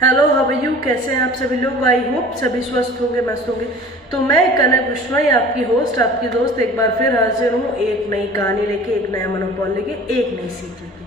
Hello, how are you? कैसे हैं आप सभी लोग? आई होप सभी स्वस्थ होंगे, मस्त होंगे। तो मैं कनक बिश्नोई, आपकी होस्ट, आपकी दोस्त, एक बार फिर हाजिर हूँ एक नई कहानी लेके, एक नया मनोबल लेके, एक नई सीख लेके।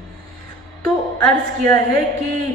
तो अर्ज किया है कि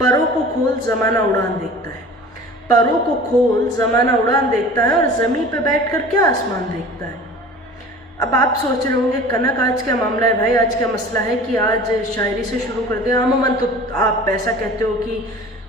परों को खोल जमाना उड़ान देखता है, परों को खोल जमाना उड़ान देखता है, और जमीन पे बैठकर क्या आसमान देखता है। अब आप सोच रहे होंगे कनक आज क्या मामला है भाई, आज क्या मसला है कि आज शायरी से शुरू करते हैं। अमूमन तो आप ऐसा कहते हो कि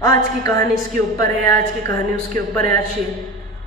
आज की कहानी इसके ऊपर है, आज की कहानी उसके ऊपर है, आज शेर।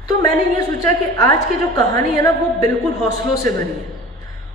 तो मैंने ये सोचा कि आज की जो कहानी है ना, वो बिल्कुल हौसलों से भरी है,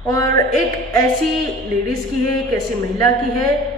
और एक ऐसी लेडीज की है, एक ऐसी महिला की है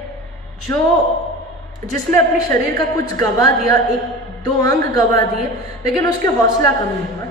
जिसने अपने शरीर का कुछ गवा दिया, एक दो अंग गवा दिए, लेकिन उसके हौसला कम नहीं हुआ।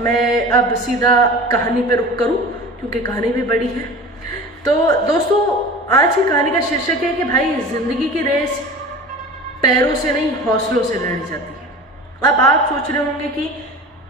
मैं अब सीधा कहानी पे रुक करूं क्योंकि कहानी भी बड़ी है। तो दोस्तों, आज की कहानी का शीर्षक है कि भाई जिंदगी की रेस पैरों से नहीं, हौसलों से लड़ी जाती है। अब आप सोच रहे होंगे कि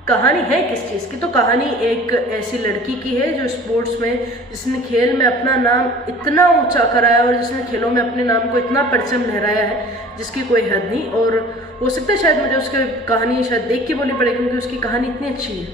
कहानी है किस चीज़ की। तो कहानी एक ऐसी लड़की की है जो स्पोर्ट्स में, जिसने खेल में अपना नाम इतना ऊंचा कराया, और जिसने खेलों में अपने नाम को इतना परचम लहराया है जिसकी कोई हद नहीं। और हो सकता है शायद मुझे उसकी कहानी शायद देख के बोलनी पड़े, क्योंकि उसकी कहानी इतनी अच्छी है।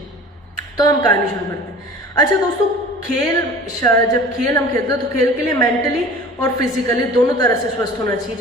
तो हम कहानी शुरू करते हैं। अच्छा दोस्तों, जब खेल हम खेलते हैं तो खेल के लिए मेंटली और फिजिकली दोनों तरह से स्वस्थ होना चाहिए।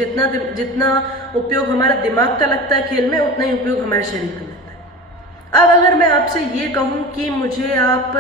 जितना उपयोग हमारा दिमाग का लगता है खेल में, उतना ही उपयोग हमारे शरीर का लगता है। अब अगर मैं आपसे ये कहूँ कि मुझे आप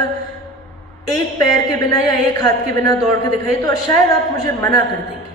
एक पैर के बिना या एक हाथ के बिना दौड़ के दिखाइए, तो शायद आप मुझे मना कर देंगे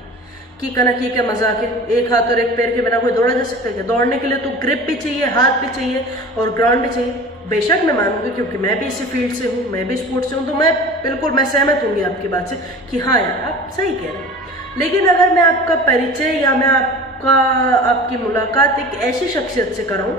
कि कनक ये क्या मजाक है, एक हाथ और एक पैर के बिना कोई दौड़ा जा सकता है क्या? दौड़ने के लिए तो ग्रिप भी चाहिए, हाथ भी चाहिए और ग्राउंड भी चाहिए। बेशक मैं मानूंगी, क्योंकि मैं भी इसी फील्ड से हूँ, मैं भी स्पोर्ट्स से हूँ, तो मैं सहमत हूँगी आपकी बात से कि हाँ यार, आप सही कह रहे हैं। लेकिन अगर मैं आपका परिचय या मैं आपकी मुलाकात एक ऐसी शख्सियत से कराऊँ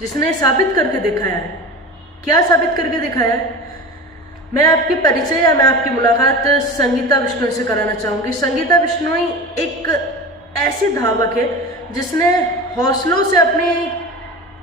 जिसने साबित करके दिखाया है, क्या साबित करके दिखाया है? मैं आपकी परिचय या मैं आपकी मुलाकात संगीता बिश्नोई से कराना चाहूँगी। संगीता बिश्नोई एक ऐसी धावक है जिसने हौसलों से अपनी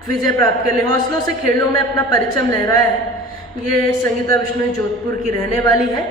विजय प्राप्त कर ली, हौसलों से खेलों में अपना परिचम लहराया है। ये संगीता बिश्नोई जोधपुर की रहने वाली है,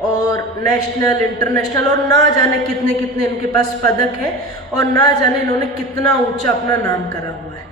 और नेशनल, इंटरनेशनल और ना जाने कितने कितने इनके पास पदक है, और ना जाने इन्होंने कितना ऊंचा अपना नाम करा हुआ है।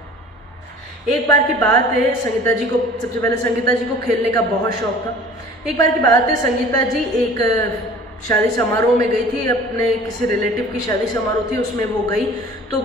एक बार की बात है, संगीता जी को, सबसे पहले संगीता जी को खेलने का बहुत शौक था। एक बार की बात है, संगीता जी एक शादी समारोह में गई थी, अपने किसी रिलेटिव की शादी समारोह थी, उसमें वो गई तो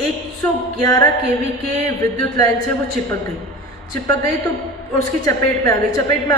111 केवी के विद्युत लाइन से वो चिपक गई तो उसकी चपेट में आ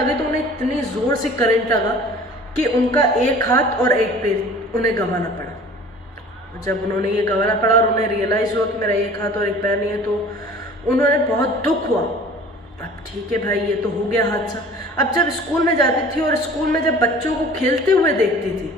गई तो उन्हें इतनी जोर से करंट लगा कि उनका एक हाथ और एक पैर उन्हें गंवाना पड़ा। जब उन्होंने ये गंवाना पड़ा और उन्हें रियलाइज हुआ कि मेरा एक हाथ और एक पैर नहीं है, तो उन्होंने बहुत दुख हुआ। अब ठीक है भाई, ये तो हो गया हादसा। अब जब स्कूल में जाती थी और स्कूल में जब बच्चों को खेलते हुए देखती थी,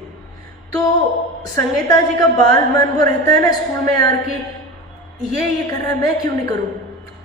तो संगीता जी का बाल मन वो रहता है ना स्कूल में यार, कि ये कर रहा है, मैं क्यों नहीं करूं?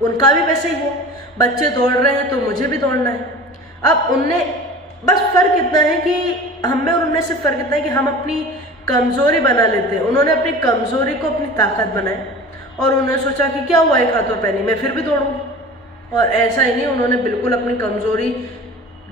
उनका भी वैसे ही हो, बच्चे दौड़ रहे हैं तो मुझे भी दौड़ना है। अब उनने बस फर्क इतना है कि हम में और उनमें से फर्क इतना है कि हम अपनी कमजोरी बना लेते हैं। उन्होंने अपनी कमजोरी को अपनी ताकत बनाया, और उन्होंने सोचा कि क्या हुआ, एक हाथ और पैर नहीं, मैं फिर भी दौड़ूंगी। और ऐसा ही नहीं, उन्होंने बिल्कुल अपनी कमजोरी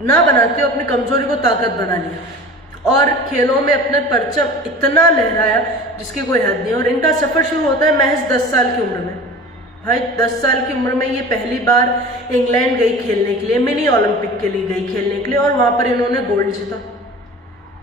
ना बनाते हुए अपनी कमजोरी को ताकत बना लिया, और खेलों में अपने परचम इतना लहराया जिसकी कोई हद नहीं। और इनका सफर शुरू होता है महज 10 साल की उम्र में। भाई 10 साल की उम्र में ये पहली बार इंग्लैंड गई खेलने के लिए, मिनी ओलंपिक के लिए गई खेलने के लिए, और वहां पर इन्होंने गोल्ड जीता।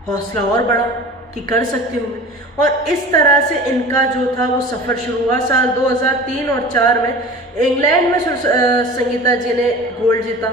हौसला और बढ़ा कि कर सकती हूँ मैं, और इस तरह से इनका जो था वो सफर शुरू हुआ। साल 2003 और 4 में इंग्लैंड में संगीता जी ने गोल्ड जीता।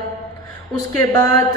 उसके बाद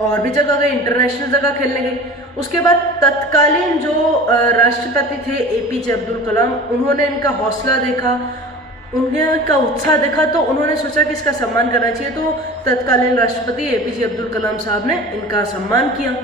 और भी जगह गई, इंटरनेशनल जगह खेलने गई। उसके बाद तत्कालीन जो राष्ट्रपति थे APJ अब्दुल कलाम, उन्होंने इनका हौसला देखा, उन्हें इनका उत्साह देखा, तो उन्होंने सोचा कि इसका सम्मान करना चाहिए। तो तत्कालीन राष्ट्रपति APJ अब्दुल कलाम साहब ने इनका सम्मान किया।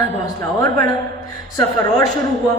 अब हौसला और बढ़ा, सफर और शुरू हुआ,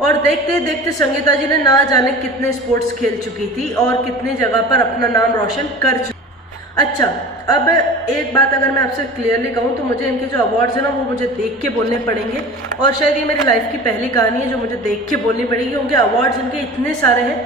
और देखते देखते संगीता जी ने ना जाने कितने स्पोर्ट्स खेल चुकी थी और कितने जगह पर अपना नाम रोशन कर चुकी। अच्छा, अब एक बात अगर मैं आपसे क्लियरली कहूँ तो मुझे इनके जो अवार्ड्स हैं ना, वो मुझे देख के बोलने पड़ेंगे, और शायद ये मेरी लाइफ की पहली कहानी है जो मुझे देख के बोलनी पड़ेगी, क्योंकि अवार्ड्स इनके इतने सारे हैं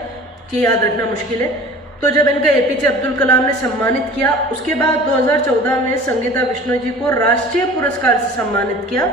कि याद रखना मुश्किल है। तो जब इनका APJ अब्दुल कलाम ने सम्मानित किया, उसके बाद 2014 में संगीता बिश्नोई जी को राष्ट्रीय पुरस्कार से सम्मानित किया।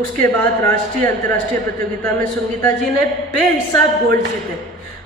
उसके बाद राष्ट्रीय अंतर्राष्ट्रीय प्रतियोगिता में संगीता जी ने बेहिसाब गोल्ड जीते।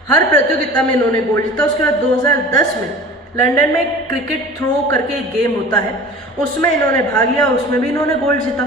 हर प्रतियोगिता में इन्होंने गोल्ड जीता। उसके बाद 2010 में लंदन में क्रिकेट थ्रो करके एक गेम होता है, उसमें इन्होंने भाग लिया और उसमें भी इन्होंने गोल्ड जीता।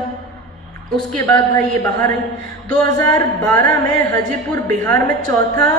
उसके बाद भाई ये बाहर आई। 2012 में हाजीपुर बिहार में चौथा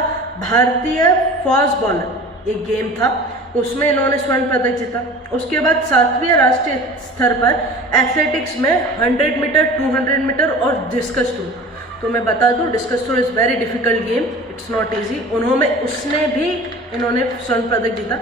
भारतीय फास्ट बॉलर एक गेम था, उसमें इन्होंने स्वर्ण पदक जीता। उसके बाद 7वें राष्ट्रीय स्तर पर एथलेटिक्स में 100 मीटर, 200 मीटर और डिस्कस थ्रो। तो मैं बता दूं, discus throw is very difficult game, it's not easy. इन्होंने स्वर्ण पदक जीता।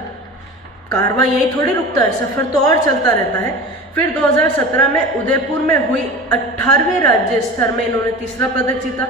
कारवां यही थोड़ी रुकता है, सफ़र तो और चलता रहता है। फिर 2017 में उदयपुर में हुई 18वें राज्य स्तर में इन्होंने तीसरा पदक जीता।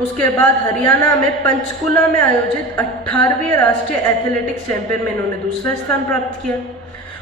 उसके बाद हरियाणा में पंचकुला में आयोजित 18वें राष्ट्रीय एथलेटिक्स चैंपियन में इन्होंने दूसरा स्थान प्राप्त किया।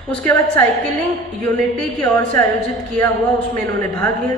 उसके बाद साइकिलिंग यूनिटी की ओर से आयोजित किया हुआ उसमें इन्होंने भाग लिया।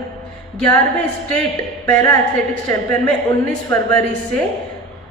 11वें स्टेट पैरा एथलेटिक्स चैंपियन में 19 फरवरी से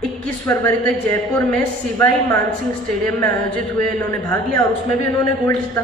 21 फरवरी तक जयपुर में सिवाई मानसिंह स्टेडियम में आयोजित हुए इन्होंने भाग लिया और उसमें भी इन्होंने गोल्ड जीता।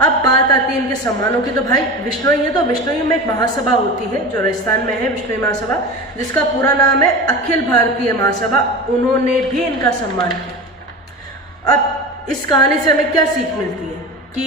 अब बात आती है इनके सम्मानों की। तो भाई विश्नोई है, तो विश्नोई में एक महासभा होती है जो राजस्थान में है, विश्नोई महासभा, जिसका पूरा नाम है अखिल भारतीय महासभा। उन्होंने भी इनका सम्मान किया। अब इस कहानी से हमें क्या सीख मिलती है कि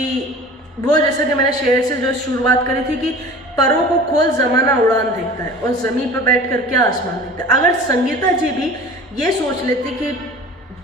वो, जैसा कि मैंने शेर से जो शुरुआत करी थी कि परों को खोल जमाना उड़ान देखता है और जमीन पर बैठकर क्या आसमान देखता है। अगर संगीता जी भी ये सोच लेती कि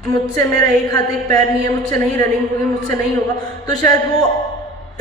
मुझसे मेरा एक हाथ एक पैर नहीं है, मुझसे नहीं रनिंग होगी, मुझसे नहीं होगा, तो शायद वो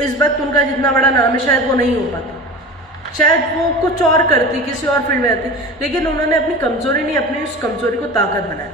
इस वक्त उनका जितना बड़ा नाम है शायद वो नहीं हो पाता, शायद वो कुछ और करती, किसी और फील्ड में आती। लेकिन उन्होंने अपनी कमजोरी नहीं, अपनी उस कमजोरी को ताकत बनाया।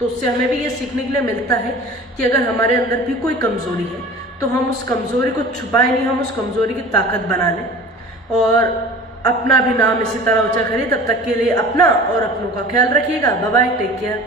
तो उससे हमें भी ये सीखने के लिए मिलता है कि अगर हमारे अंदर भी कोई कमजोरी है तो हम उस कमजोरी को छुपाए नहीं, हम उस कमजोरी की ताकत बना लें और अपना भी नाम इसी तरह ऊंचा करें। तब तक के लिए अपना और अपनों का ख्याल रखिएगा। Bye bye, take care.